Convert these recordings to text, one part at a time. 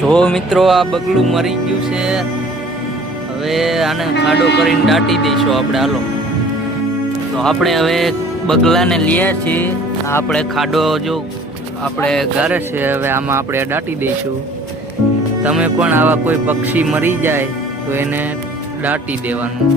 જો મિત્રો આ બગલું મરી ગયું છે, હવે આને ખાડો કરીને દાટી દઈશું આપણે. હાલો તો આપણે હવે બગલાને લઈએ છીએ. આપણે ખાડો જો આપણે ગારે છે, હવે આમાં આપણે દાટી દઈશું. તમે પણ આવા કોઈ પક્ષી મરી જાય તો એને દાટી દેવાનું.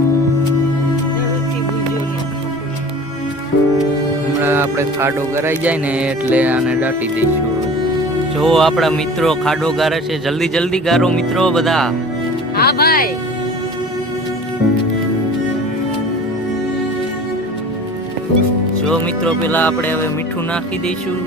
હમણાં આપણે ખાડો ગરાઈ જાય ને એટલે આને દાટી દઈશું. જો આપણા મિત્રો ખાડો ગારે છે, જલ્દી જલ્દી ગારો મિત્રો બધા. હા ભાઈ. જો મિત્રો પેલા આપણે હવે મીઠું નાખી દઈશું.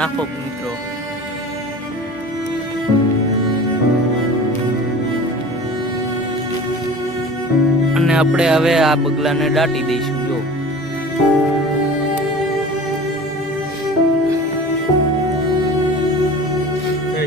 નાખો મિત્રો. અને આપણે હવે આ બગલાને દાટી દઈશું. જો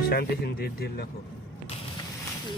શાંતિથી ધીરે ધીરે લખો.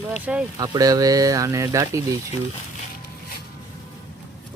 बस આપણે હવે આને દાટી દઈશું.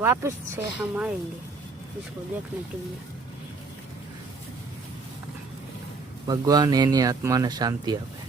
वापस से हम आएंगे इसको देखने के लिए. ભગવાન એની આત્માને શાંતિ આપે.